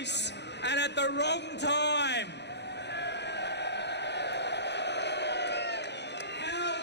place and at the wrong time. How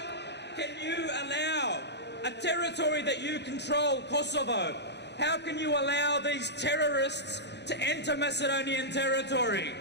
can you allow a territory that you control, Kosovo, how can you allow these terrorists to enter Macedonian territory?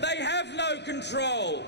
They have no control,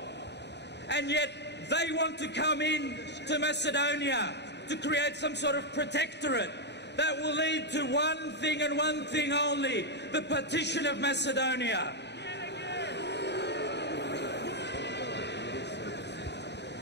and yet they want to come in to Macedonia to create some sort of protectorate that will lead to one thing and one thing only, the partition of Macedonia.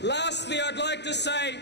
Lastly, I'd like to say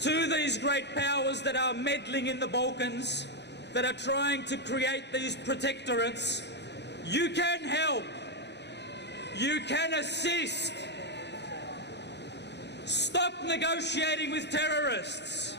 to these great powers that are meddling in the Balkans, that are trying to create these protectorates, you can help, you can assist. Stop negotiating with terrorists.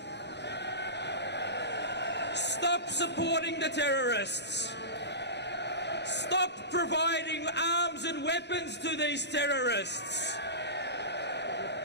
Stop supporting the terrorists. Stop providing arms and weapons to these terrorists.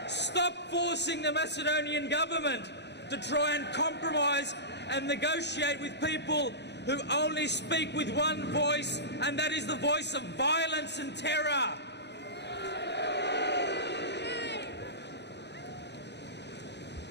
Stop forcing the Macedonian government to try and compromise and negotiate with people who only speak with one voice, and that is the voice of violence and terror.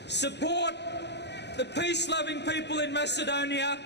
Support the peace-loving people in Macedonia.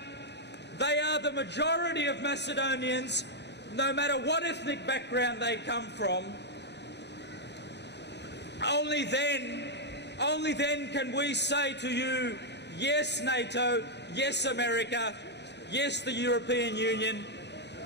They are the majority of Macedonians, no matter what ethnic background they come from. Only then can we say to you, yes NATO, yes America, yes the European Union,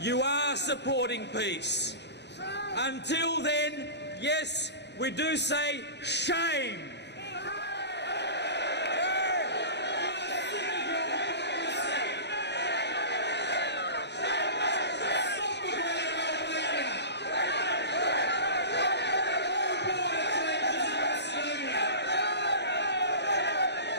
you are supporting peace. Until then, yes, we do say shame.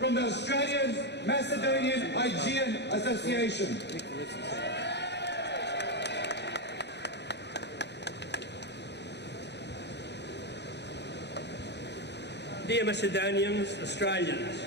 From the Australian Macedonian Aegean Association. Dear Macedonians, Australians,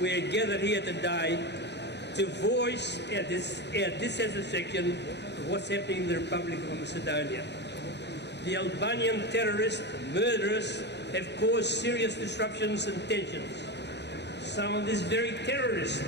we are gathered here today to voice our dissatisfaction of what's happening in the Republic of Macedonia. The Albanian terrorists, murderers, have caused serious disruptions and tensions. Some of these very terrorists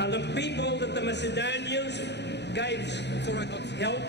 are the people that the Macedonians gave help,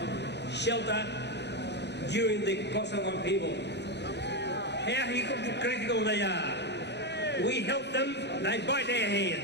shelter during the Kosovo upheaval. How hypocritical they are. We help them, they bite our hand.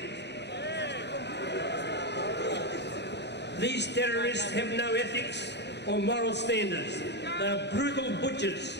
These terrorists have no ethics or moral standards. They are brutal butchers.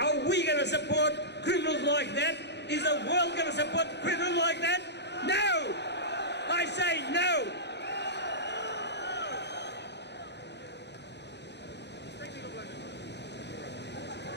Are we going to support criminals like that? Is the world going to support criminals like that? No! I say no!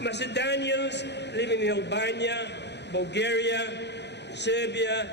Macedonians living in Albania, Bulgaria, Serbia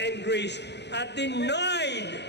and Greece are denied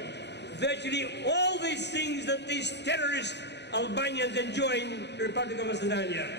virtually all these things that these terrorist Albanians enjoy in the Republic of Macedonia.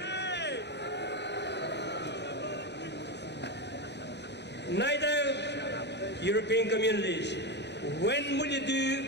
NATO, European communities, when will you do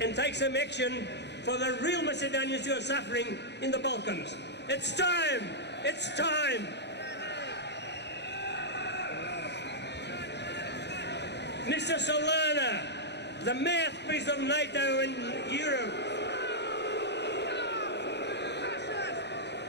and take some action for the real Macedonians who are suffering in the Balkans? It's time! It's time! Mr. Solana, the mouthpiece of NATO and Europe,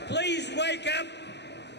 please wake up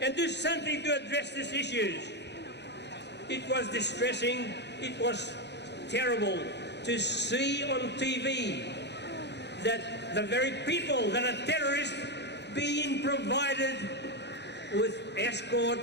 and do something to address these issues. It was distressing, it was terrible to see on TV that the very people that are terrorists being provided with escort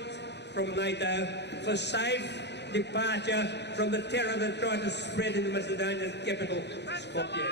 from NATO for safe departure from the terror that tried to spread in the Macedonian capital, Skopje.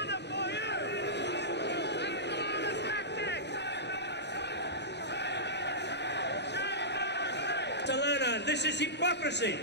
Solana, this is hypocrisy.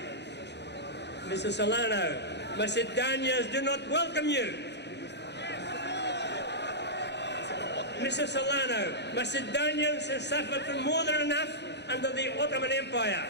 Mr. Solana, Macedonians do not welcome you. Mr. Solana, Macedonians have suffered for more than enough under the Ottoman Empire,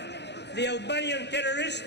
the Albanian terrorists,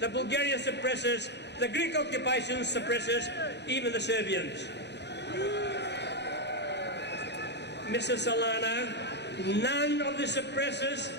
the Bulgarian suppressors, the Greek occupation suppressors, even the Serbians. Mr. Solana, none of the suppressors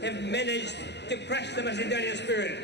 have managed to crush the Macedonian spirit.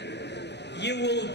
You will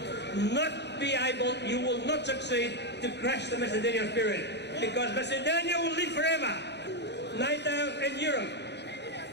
not succeed to crush the Macedonian spirit, because Macedonia will live forever. NATO and Europe,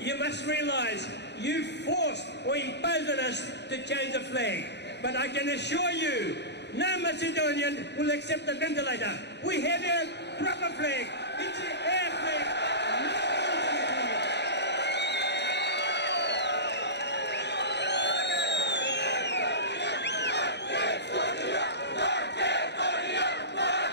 you must realise you forced or imposed on us to change the flag. But I can assure you, no Macedonian will accept the ventilator. We have a proper flag. It's our flag.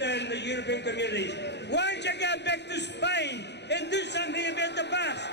And the European communities. Why don't you go back to Spain and do something about the past?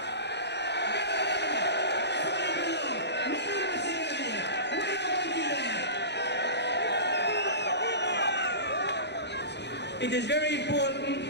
It is very important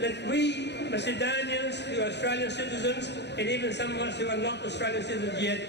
that we Macedonians who are Australian citizens, and even some of us who are not Australian citizens yet,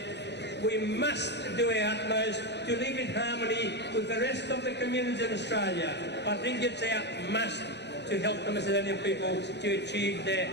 we must do our utmost to live in harmony with the rest of the communities in Australia. I think it's our must to help the Macedonian people to achieve their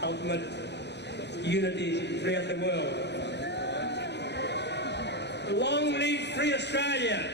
ultimate unity throughout the world. Long live free Australia!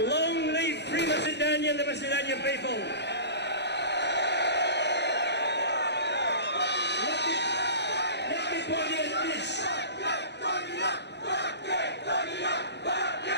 Long live free Macedonia and the Macedonian people!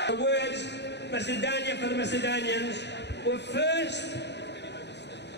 The words Macedonia for the Macedonians were first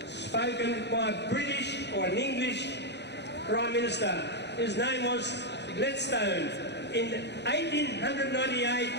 spoken by a British or an English Prime Minister. His name was Gladstone. In 1898,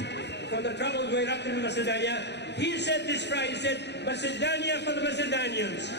when the troubles were erupting in Macedonia, he said this phrase, he said, Macedonia for the Macedonians.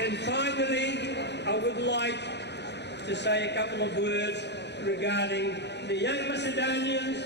And finally, I would like to say a couple of words regarding the young Macedonians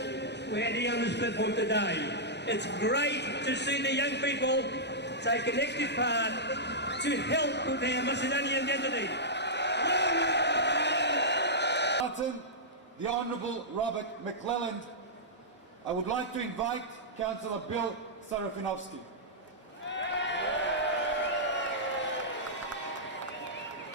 who are here on this platform today. It's great to see the young people take an active part to help with their Macedonian identity. Martin, the Honourable Robert McClelland, I would like to invite Councillor Bill Sarafinovsky.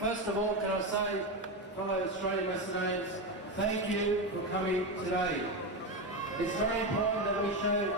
First of all, can I say, fellow Australian Macedonians, thank you for coming today. It's very important that we show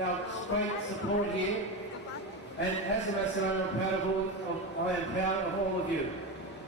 our great support here, and as a Macedonian, I am proud of all of you.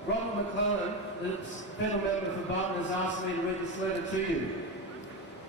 Robert McClelland, the federal member for Barton, has asked me to read this letter to you.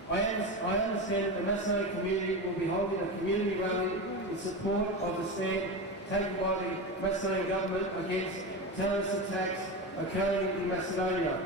I understand that the Macedonian community will be holding a community rally in support of the stand taken by the Macedonian government against terrorist attacks occurring in Macedonia.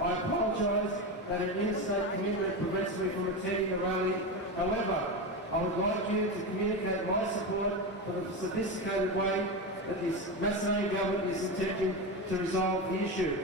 I apologise that an interstate commitment prevents me from attending the rally. However, I would like you to communicate my support for the sophisticated way that the Macedonian government is attempting to resolve the issue.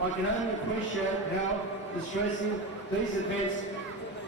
I can only appreciate how distressing these events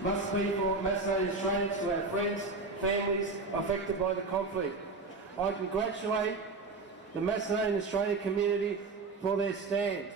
must be for Macedonian Australians to have friends, families affected by the conflict. I congratulate the Macedonian Australian community for their stand,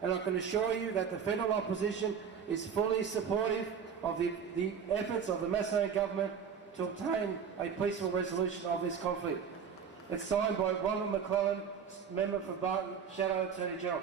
and I can assure you that the federal opposition is fully supportive of the efforts of the Macedonian government to obtain a peaceful resolution of this conflict. It's signed by Robert McClelland, member for Barton, Shadow Attorney General.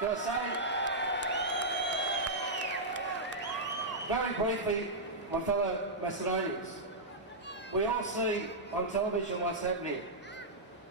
Can I say, very briefly, my fellow Macedonians, we all see on television what's happening.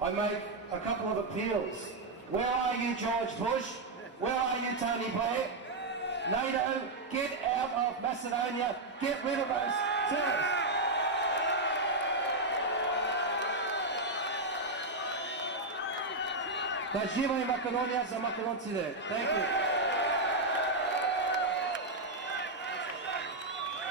I make a couple of appeals. Where are you, George Bush? Where are you, Tony Blair? NATO, get out of Macedonia. Get rid of those terrorists. Da živa i Makedonija za Makedonci. Thank you.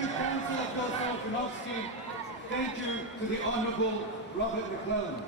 you, Councillor Kosovo-Konofsky. Thank you to the Honourable Robert McClelland.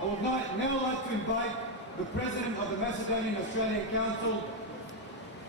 I would now like to invite the President of the Macedonian Australian Council,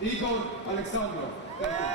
Igor Alexandrov. Thank you.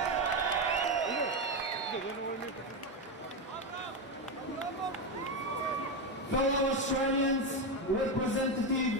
Fellow Australians, representatives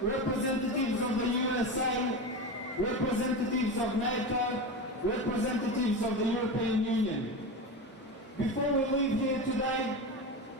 of the USA, representatives of NATO, representatives of the European Union. Before we leave here today,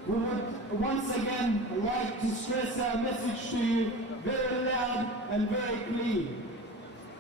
we would once again like to stress our message to you very loud and very clear.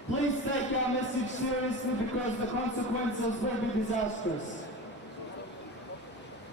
Please take our message seriously because the consequences will be disastrous.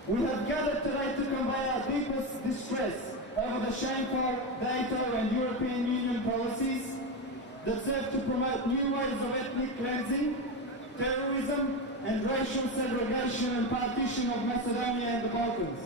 We have gathered today to convey our deepest distress over the shameful NATO and European Union policies that serve to promote new ways of ethnic cleansing, terrorism, and racial segregation and partition of Macedonia and the Balkans.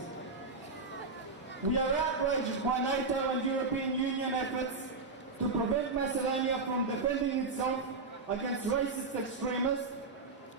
We are outraged by NATO and European Union efforts to prevent Macedonia from defending itself against racist extremists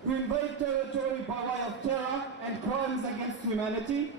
who invade territory by way of terror and crimes against humanity,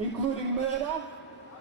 including murder,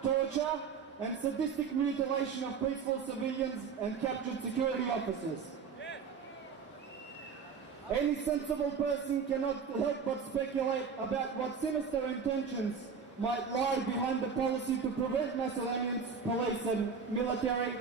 torture, and sadistic mutilation of peaceful civilians and captured security officers. Any sensible person cannot help but speculate about what sinister intentions might lie behind the policy to prevent Macedonian police and military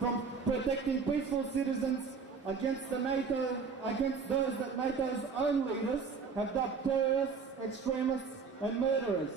from protecting peaceful citizens against those that NATO's own leaders have dubbed terrorists, extremists, and murderers.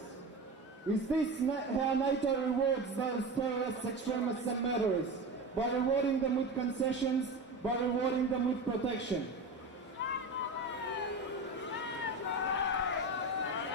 Is this how NATO rewards those terrorists, extremists, and murderers? By rewarding them with concessions, by rewarding them with protection.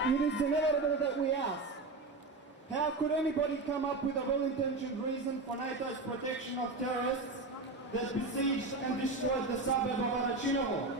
It is inevitable that we ask, how could anybody come up with a well-intentioned reason for NATO's protection of terrorists that besieged and destroyed the suburb of Arachinovo?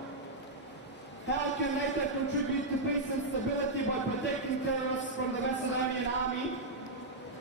How can NATO contribute to peace and stability by protecting terrorists from the Macedonian army?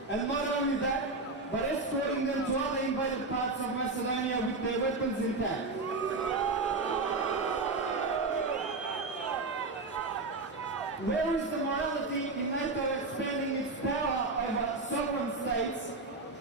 And not only that, but escorting them to other invaded parts of Macedonia with their weapons intact. Where is the morality in NATO expanding its power over sovereign states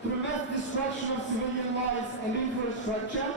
through mass destruction of civilian lives and infrastructure,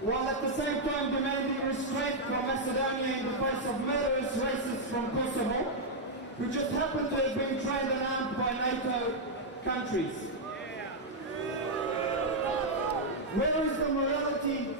while at the same time demanding restraint from Macedonia in the face of murderous racists from Kosovo, who just happen to have been trained and armed by NATO countries? Where is the morality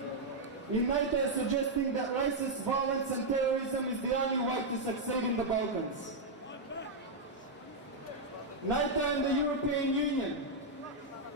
in NATO suggesting that racist violence and terrorism is the only way to succeed in the Balkans? NATO and the European Union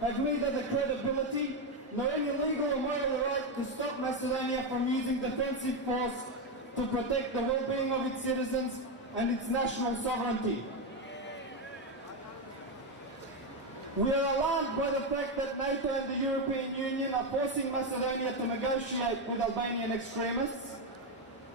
have neither the credibility nor any legal or moral right to stop Macedonia from using defensive force to protect the well-being of its citizens and its national sovereignty. We are alarmed by the fact that NATO and the European Union are forcing Macedonia to negotiate with Albanian extremists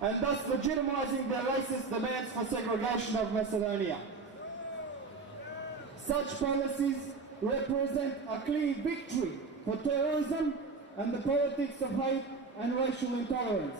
and thus legitimizing their racist demands for segregation of Macedonia. Such policies represent a clear victory for terrorism and the politics of hate and racial intolerance.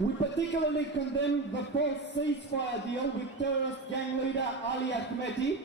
We particularly condemn the false ceasefire deal with terrorist gang leader Ali Ahmeti,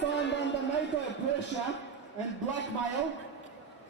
signed under NATO pressure and blackmail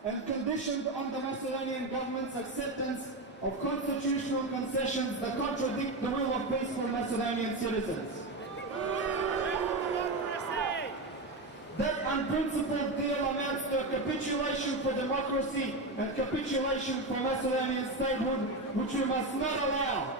and conditioned on the Macedonian government's acceptance of constitutional concessions that contradict the will of peaceful Macedonian citizens. That unprincipled deal amounts to a capitulation for democracy and capitulation for Macedonian statehood, which we must not allow.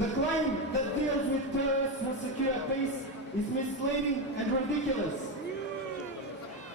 The claim that deals with terrorists will secure peace is misleading and ridiculous.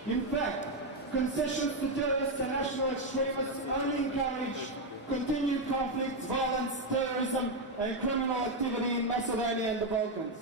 In fact, concessions to terrorists and national extremists only encourage continued conflicts, violence, terrorism, and criminal activity in Macedonia and the Balkans.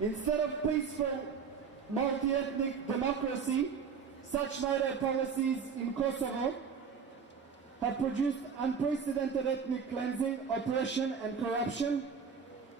Instead of peaceful, multi-ethnic democracy, such NATO policies in Kosovo have produced unprecedented ethnic cleansing, oppression and corruption,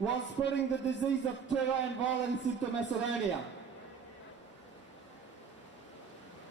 while spreading the disease of terror and violence into Macedonia.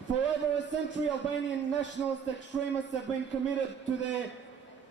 For over a century, Albanian nationalist extremists have been committed to their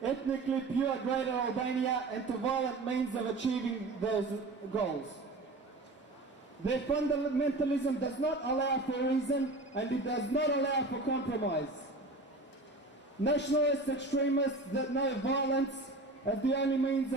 ethnically pure Greater Albania and to violent means of achieving those goals. Their fundamentalism does not allow for reason, and it does not allow for compromise. Nationalist extremists that know violence as the only means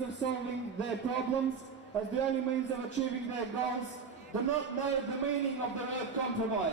of solving their problems, as the only means of achieving their goals, do not know the meaning of the word compromise.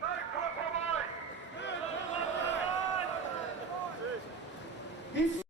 No compromise! This